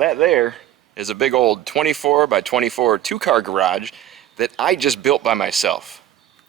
that there is a big old 24 by 24 two-car garage that I just built by myself.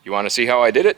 You want to see how I did it?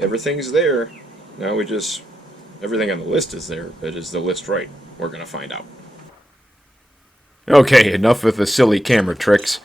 Everything's there. Now everything on the list is there, but is the list right? We're going to find out. Okay, enough with the silly camera tricks.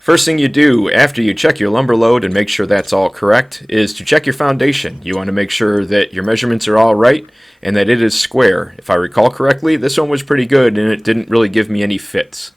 First thing you do after you check your lumber load and make sure that's all correct is to check your foundation. You want to make sure that your measurements are all right and that it is square. If I recall correctly, this one was pretty good and it didn't really give me any fits.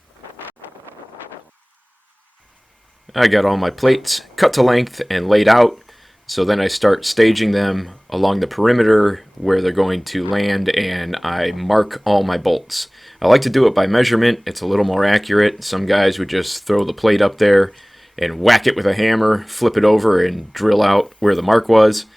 I got all my plates cut to length and laid out. So then I start staging them along the perimeter where they're going to land, and I mark all my bolts. I like to do it by measurement. It's a little more accurate. Some guys would just throw the plate up there and whack it with a hammer, flip it over, and drill out where the mark was.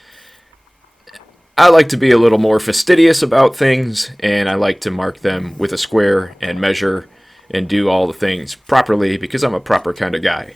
I like to be a little more fastidious about things, and I like to mark them with a square and measure and do all the things properly because I'm a proper kind of guy.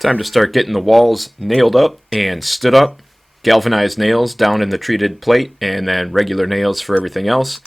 Time to start getting the walls nailed up and stood up. Galvanized nails down in the treated plate and then regular nails for everything else.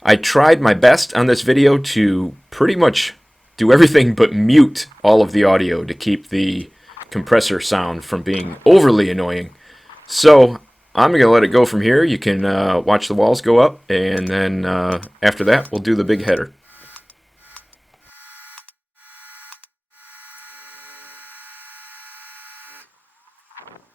I tried my best on this video to pretty much do everything but mute all of the audio to keep the compressor sound from being overly annoying. So I'm going to let it go from here. You can watch the walls go up, and then after that we'll do the big header.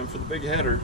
Time for the big header.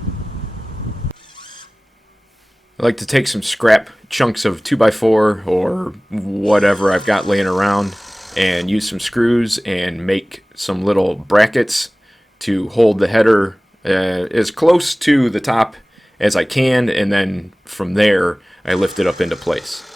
I like to take some scrap chunks of 2x4 or whatever I've got laying around and use some screws and make some little brackets to hold the header as close to the top as I can, and then from there I lift it up into place.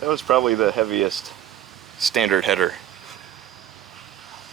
That was probably the heaviest standard header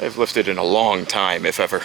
I've lifted in a long time, if ever.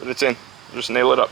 But it's in. Just nail it up.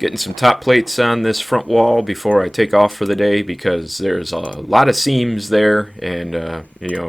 Getting some top plates on this front wall before I take off for the day, because there's a lot of seams there, and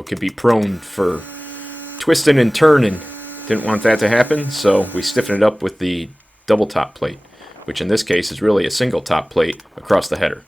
could be prone for twisting and turning. Didn't want that to happen, so we stiffen it up with the double top plate, which in this case is really a single top plate across the header.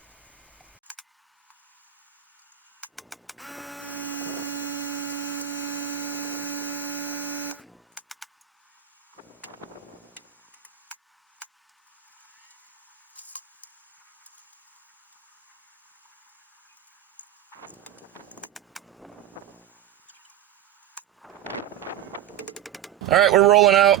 Alright, we're rolling out.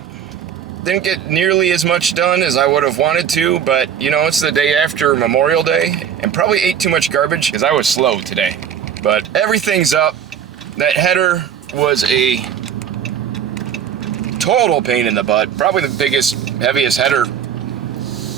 Didn't get nearly as much done as I would have wanted to, but it's the day after Memorial Day, and probably ate too much garbage because I was slow today. But everything's up. That header was a total pain in the butt. Probably the biggest, heaviest header,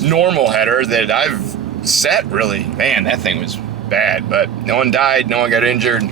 normal header that I've set, really. Man, that thing was bad, but no one died, no one got injured.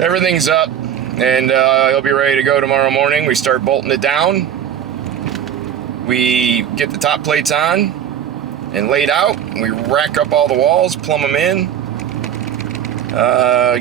Everything's up, and it'll be ready to go tomorrow morning. We start bolting it down. We get the top plates on and laid out. We rack up all the walls, plumb them in.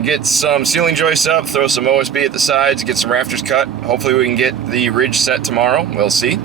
Get some ceiling joists up, throw some OSB at the sides, get some rafters cut. Hopefully we can get the ridge set tomorrow. We'll see.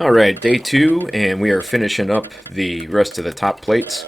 Alright, day 2, and we are finishing up the rest of the top plates.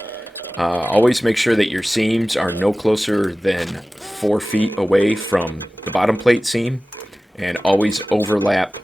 Always make sure that your seams are no closer than 4 feet away from the bottom plate seam, and always overlap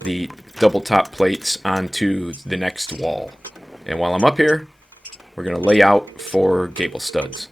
the double top plates onto the next wall. And while I'm up here, we're going to lay out for gable studs.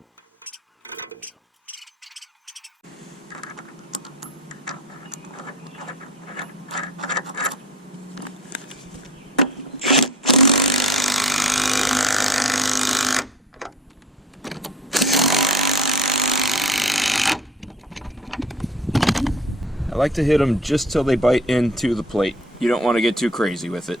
like to hit them just till they bite into the plate. You don't want to get too crazy with it.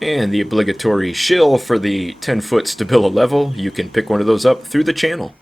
And the obligatory shill for the 10-foot Stabila level, you can pick one of those up through the channel.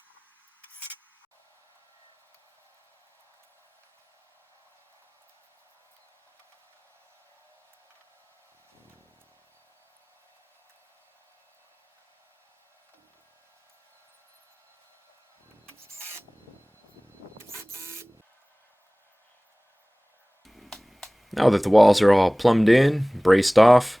Now that the walls are all plumbed in, braced off,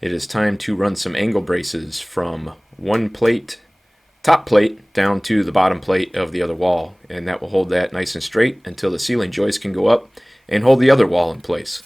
it is time to run some angle braces from one plate, top plate, down to the bottom plate of the other wall, and that will hold that nice and straight until the ceiling joist can go up and hold the other wall in place.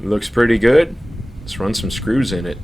Looks pretty good. Let's run some screws in it.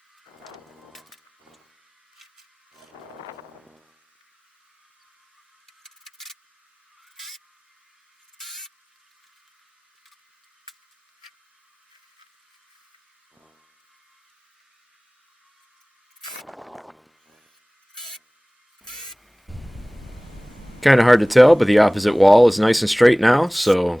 Kind of hard to tell, but the opposite wall is nice and straight now, so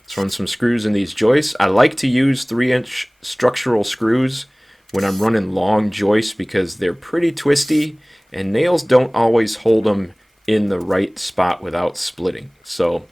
let's run some screws in these joists. I like to use 3-inch structural screws when I'm running long joists because they're pretty twisty and nails don't always hold them in the right spot without splitting. So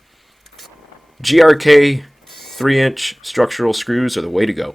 GRK 3-inch structural screws are the way to go.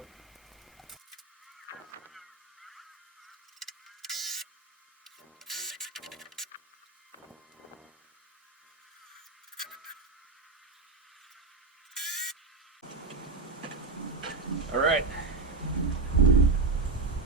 Alright.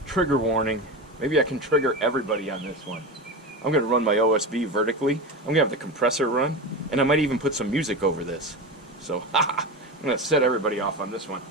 Trigger warning. Maybe I can trigger everybody on this one. I'm going to run my OSB vertically. I'm going to have the compressor run, and I might even put some music over this. So, I'm going to set everybody off on this one.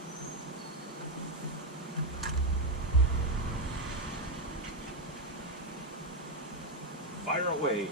Fire away.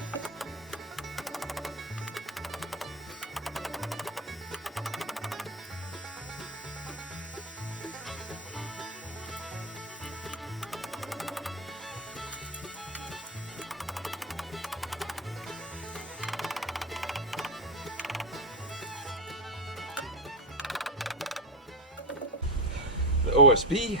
OSB,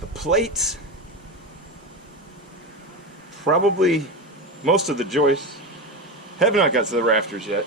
the plates, probably most of the joists. Have not got to the rafters yet.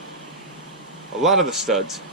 A lot of the studs.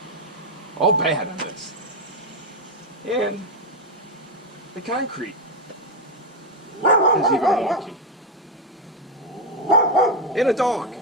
All bad on this. And the concrete is even wonky. And a dog.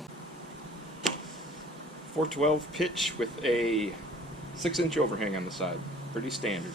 412 pitch with a 6-inch overhang on the side. Pretty standard.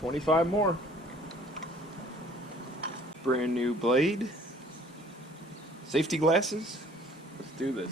$25 more. Brand new blade. Safety glasses. Let's do this.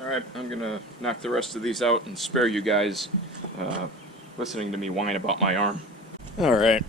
Alright, I'm gonna knock the rest of these out and spare you guys listening to me whine about my arm. Alright,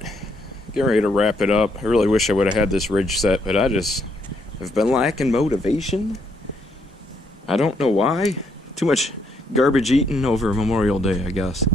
getting ready to wrap it up. I really wish I would have had this ridge set, but I've been lacking motivation. I don't know why. Too much garbage eaten over Memorial Day, I guess.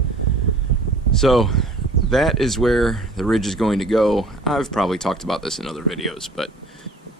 So, that is where the ridge is going to go. I've probably talked about this in other videos, but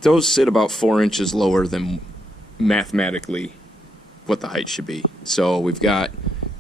those sit about 4 inches lower than mathematically what the height should be. So we've got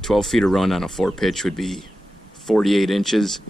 12 feet of run on a 4 pitch would be 48 inches.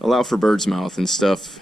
Allow for bird's mouth and stuff.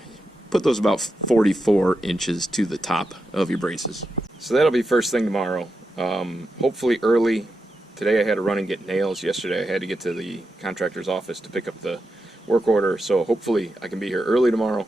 Put those about 44 inches to the top of your braces. So that'll be first thing tomorrow. Hopefully early. Today I had to run and get nails. Yesterday I had to get to the contractor's office to pick up the work order. So hopefully I can be here early tomorrow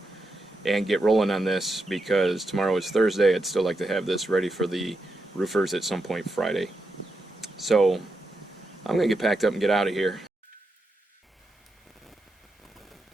and get rolling on this, because tomorrow is Thursday. I'd still like to have this ready for the roofers at some point Friday. So I'm going to get packed up and get out of here.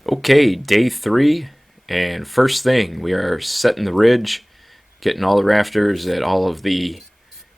Okay, day 3, and first thing, we are setting the ridge, getting all the rafters at all of the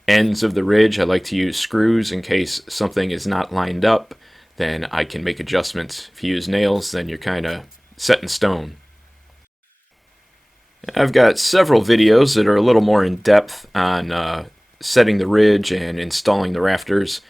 ends of the ridge. I like to use screws in case something is not lined up, then I can make adjustments. If you use nails, then you're kind of set in stone. I've got several videos that are a little more in depth on setting the ridge and installing the rafters.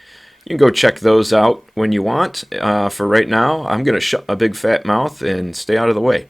You can go check those out when you want. For right now, I'm going to shut a big fat mouth and stay out of the way.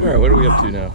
Alright, what are we up to now?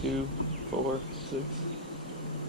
2, 4, 6,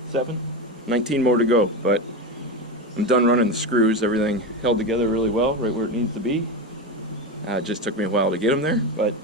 7? 19 more to go, but I'm done running the screws. Everything held together really well, right where it needs to be. It just took me a while to get them there, but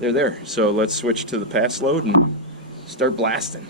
they're there. So let's switch to the Paslode and start blasting.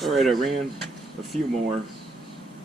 Alright, I ran a few more.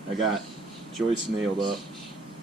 I got joists nailed up,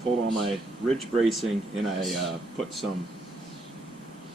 pulled all my ridge bracing, and I put some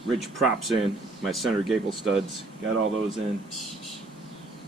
ridge props in, my center gable studs, got all those in.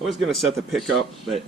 I was going to set the pick up, but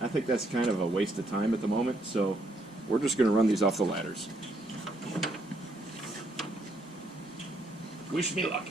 I think that's kind of a waste of time at the moment, so we're just going to run these off the ladders. Wish me luck.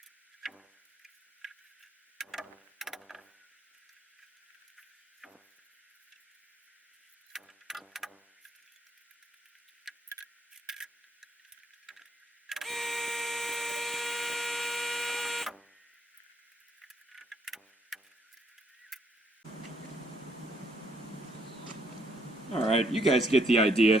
Alright, you guys get the idea.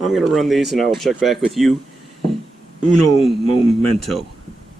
I'm going to run these and I will check back with you. Uno momento,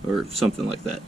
or something like that.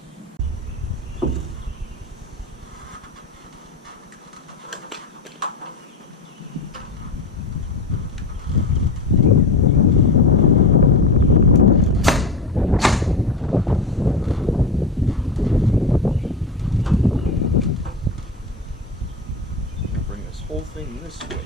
Bring this whole thing this way.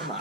Come on.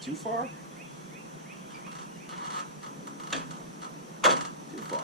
Too far? Too far.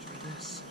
Try this.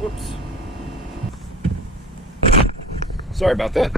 Whoops. Sorry about that.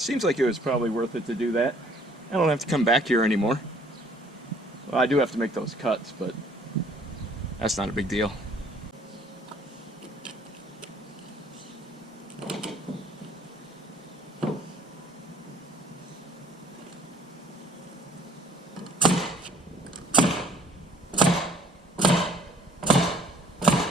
seems like it was probably worth it to do that. I don't have to come back here anymore. Well, I do have to make those cuts, but that's not a big deal.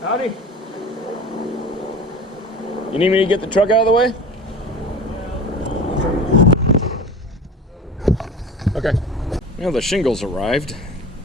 Howdy. You need me to get the truck out of the way? Okay. Well, the shingles arrived.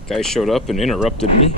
Guy showed up and interrupted me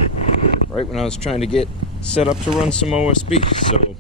right when I was trying to get set up to run some OSB. So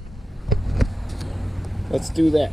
let's do that.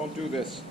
Don't do this.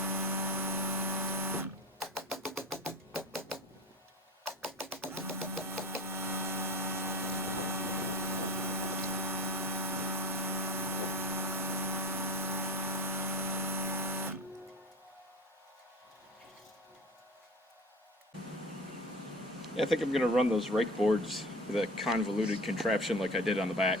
Yeah, I think I'm going to run those rake boards with a convoluted contraption like I did on the back.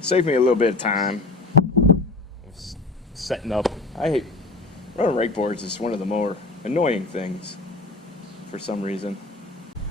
Save me a little bit of time. Setting up. I hate running rake boards is one of the more annoying things for some reason.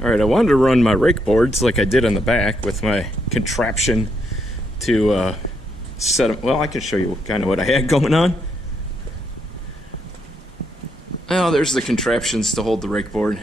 Alright, I wanted to run my rake boards like I did on the back with my contraption to set them. Well, I can show you kind of what I had going on. Oh, there's the contraptions to hold the rake board.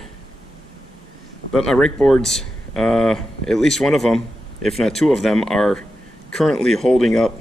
But my rake boards, at least one of them, if not two of them, are currently holding up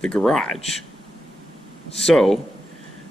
the garage. So,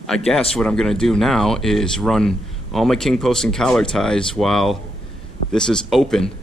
I guess what I'm going to do now is run all my king posts and collar ties while this is open.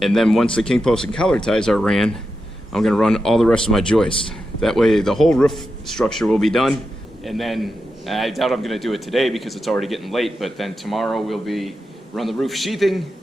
And then once the king posts and collar ties are ran, I'm going to run all the rest of my joists. That way the whole roof structure will be done. And then I doubt I'm going to do it today because it's already getting late, but then tomorrow we'll be run the roof sheathing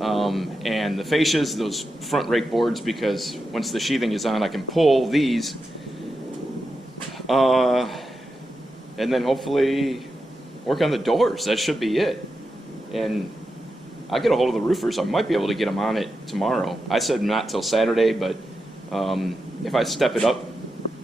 and the fascias, those front rake boards, because once the sheathing is on, I can pull these. And then hopefully work on the doors. That should be it. And I'll get a hold of the roofers. I might be able to get them on it tomorrow. I said not till Saturday, but if I step it up,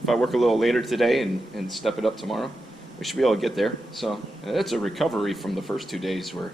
if I work a little later today and step it up tomorrow, we should be able to get there. So it's a recovery from the first 2 days where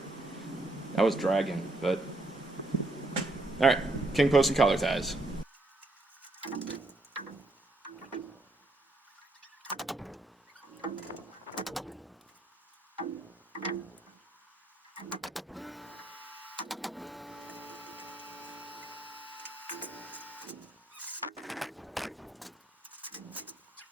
I was dragging. But all right, king post and collar ties.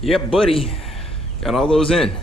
Yep, buddy, got all those in.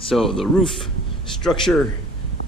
So the roof structure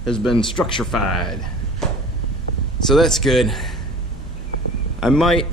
has been structurified. So that's good. I might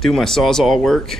do my Sawzall work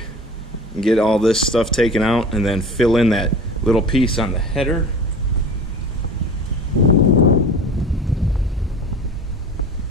and get all this stuff taken out and then fill in that little piece on the header.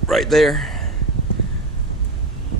Right there.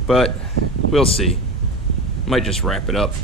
But we'll see. Might just wrap it up.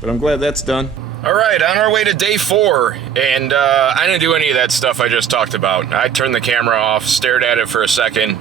But I'm glad that's done. All right, on our way to day 4, and I didn't do any of that stuff I just talked about. I turned the camera off, stared at it for a second,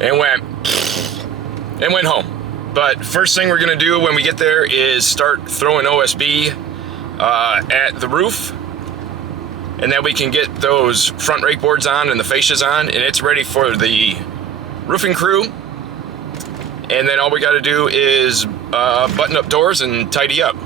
and went home. But first thing we're gonna do when we get there is start throwing OSB at the roof, and then we can get those front rake boards on and the fascias on, and it's ready for the roofing crew. And then all we gotta do is button up doors and tidy up.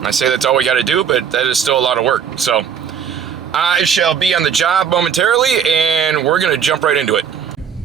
I say that's all we gotta do, but that is still a lot of work. So I shall be on the job momentarily, and we're gonna jump right into it.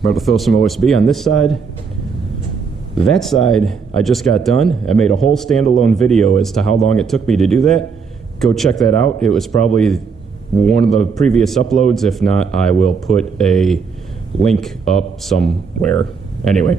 About to throw some OSB on this side. That side, I just got done. I made a whole standalone video as to how long it took me to do that. Go check that out. It was probably one of the previous uploads. If not, I will put a link up somewhere. Anyway,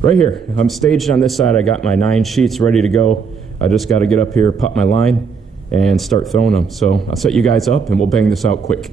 right here, I'm staged on this side. I got my 9 sheets ready to go. I just got to get up here, pop my line, and start throwing them. So I'll set you guys up and we'll bang this out quick.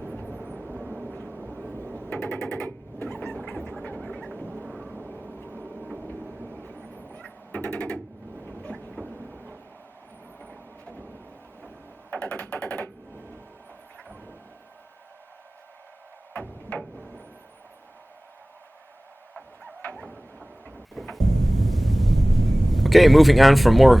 Okay, moving on from more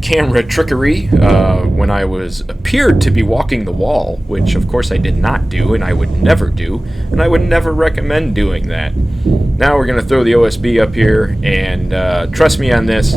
camera trickery, when I appeared to be walking the wall, which of course I did not do, and I would never do, and I would never recommend doing that. Now we're going to throw the OSB up here, and trust me on this,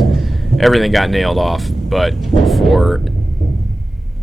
everything got nailed off, but for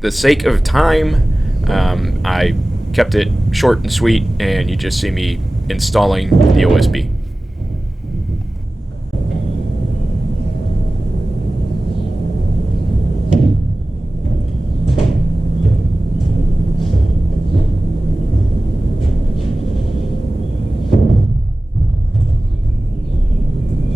the sake of time, I kept it short and sweet, and you just see me installing the OSB.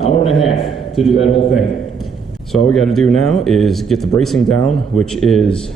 Hour and a half to do that whole thing. So all we got to do now is get the bracing down, which is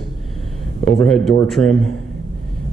overhead door trim,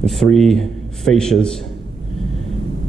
and 3 fascias,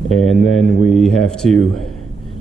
and then we have to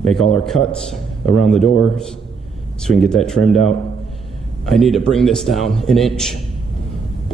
make all our cuts around the doors so we can get that trimmed out. I need to bring this down an inch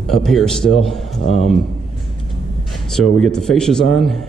up here still. So we get the fascias on,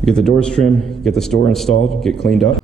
we get the doors trimmed, get the store installed, get cleaned up.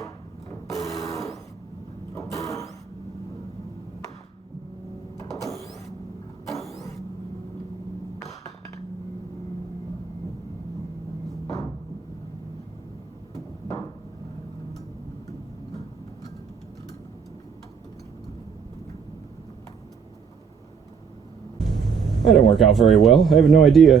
That didn't work out very well. I have no idea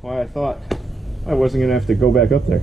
why I thought I wasn't gonna have to go back up there.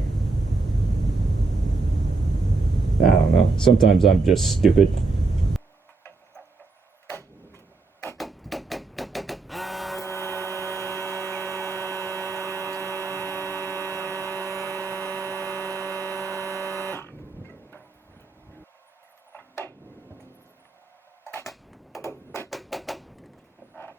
I don't know. Sometimes I'm just stupid.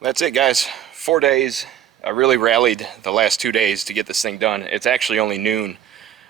That's it, guys. 4 days. I really rallied the last 2 days to get this thing done. It's actually only noon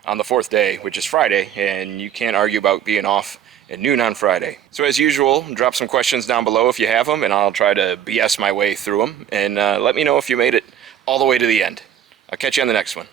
on the 4th day, which is Friday, and you can't argue about being off at noon on Friday. So as usual, drop some questions down below if you have them, and I'll try to BS my way through them, and let me know if you made it all the way to the end. I'll catch you on the next one.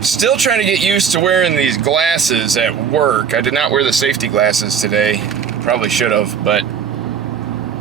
Still trying to get used to wearing these glasses at work. I did not wear the safety glasses today. Probably should have, but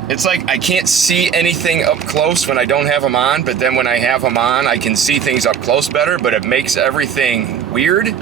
it's like I can't see anything up close when I don't have them on, but then when I have them on, I can see things up close better, but it makes everything weird.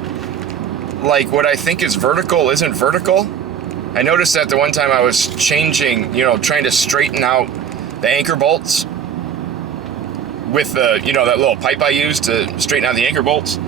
Like what I think is vertical isn't vertical. I noticed that the one time I was changing, trying to straighten out the anchor bolts with the, that little pipe I used to straighten out the anchor bolts.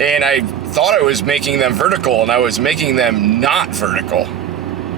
And I thought I was making them vertical, and I was making them not vertical.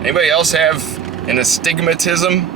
Anybody else have an astigmatism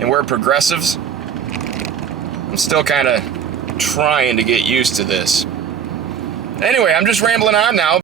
and wear progressives? I'm still kind of trying to get used to this. Anyway, I'm just rambling on now.